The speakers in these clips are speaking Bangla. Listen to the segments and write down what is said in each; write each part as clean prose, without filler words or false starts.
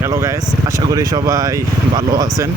হ্যালো গাইস, আশা করি সবাই ভালো আছেন।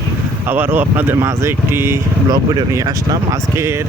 আবারও আপনাদের মাঝে একটি ব্লগ ভিডিও নিয়ে আসলাম। আজকের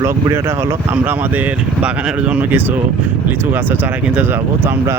ব্লগ ভিডিওটা হলো আমরা আমাদের বাগানের জন্য কিছু লিচু গাছের চারা কিনতে যাব। তো আমরা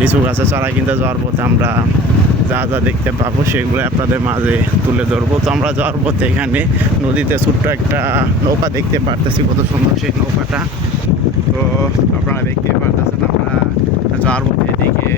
লিচু গাছের চারা কিনতে যাওয়ার পথে আমরা যা যা দেখতে পাবো সেগুলো আপনাদের মাঝে তুলে ধরবো। তো আমরা যাওয়ার পথে এখানে নদীতে ছোট্ট একটা নৌকা দেখতে পারতেছি, কত সুন্দর সেই নৌকাটা। তো আপনারা দেখতে পারতেছেন আমরা যাওয়ার পথে এদিকে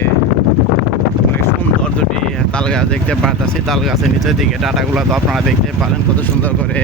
অনেক সুন্দর দুটি তাল গাছ দেখতে পারতেছি। তাল গাছের নিচের দিকে ডাটাগুলো তো আপনারা দেখতে পারেন কত সুন্দর করে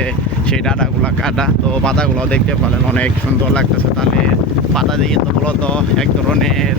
সেই ডাটাগুলো কাটা। তো পাতাগুলো দেখতে পারেন অনেক সুন্দর লাগতেছে। তাহলে পাতা দিয়ে কিন্তু মূলত এক ধরনের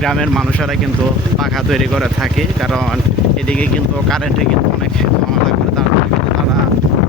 গ্রামের মানুষেরা কিন্তু পাখা তৈরি করে থাকে, কারণ এদিকে কিন্তু কারেন্টে কিন্তু অনেক ঝামেলা করে। তারা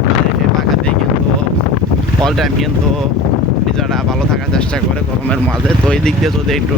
তাদের সেই পাখা দিয়ে কিন্তু অল টাইম কিন্তু নিজেরা ভালো থাকার চেষ্টা করে গরমের মাঝে। তো এই দিক দিয়ে যদি একটু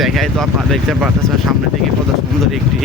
দেখাই, তো আপনারা দেখতে পারতেছেন সামনের দিকে কত সুন্দর একটি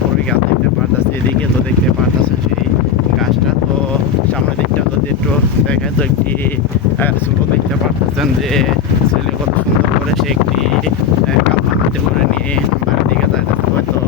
বড় গাছ দেখতে পারতেছে। এদিকে তো দেখতে পারতেছেন সেই গাছটা। তো সামনের দিকটা যদি একটু দেখায়, তো একটি ছোটো দেখতে পারতেছেন যে ছেলে কত সুন্দর করে সে একটি কাপড় হাতে করে নিয়ে বাড়ির দিকে যাইতেছে। হয়তো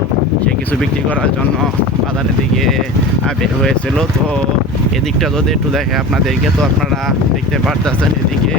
সে কিছু বিক্রি করার জন্য বাজারের দিকে বের হয়েছিল। তো এদিকটা যদি একটু দেখে আপনাদেরকে, তো আপনারা দেখতে পারতেছেন এদিকে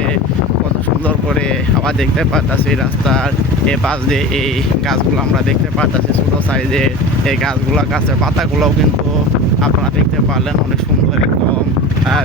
কত সুন্দর করে আবার দেখতে পারতেছি রাস্তার এ পাশ দিয়ে এই গাছগুলো আমরা দেখতে পারতেছি। ছোটো সাইজের এই গাছগুলো, গাছের পাতাগুলোও কিন্তু আপনারা দেখতে পারলেন অনেক সুন্দর একদম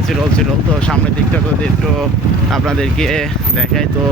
চিরল চিরল। তো সামনের দিকটা যদি একটু আপনাদেরকে দেখাই, তো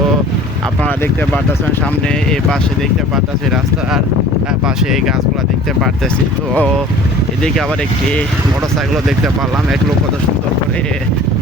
আপনারা দেখতে পারতেছেন সামনে এই পাশে দেখতে পারতেছি রাস্তার পাশে এই গাছগুলো দেখতে পারতেছি। তো এদিকে আবার একটি মোটরসাইকেলও দেখতে পারলাম, এক লোক কত সুন্দর করে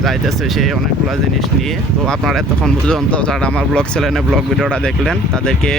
যাইতেছে সেই অনেকগুলো জিনিস নিয়ে। তো আপনারা এতক্ষণ পর্যন্ত যারা আমার ব্লগ চ্যানেলে ব্লগ ভিডিওটা দেখলেন তাদেরকে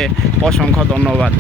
অসংখ্য ধন্যবাদ।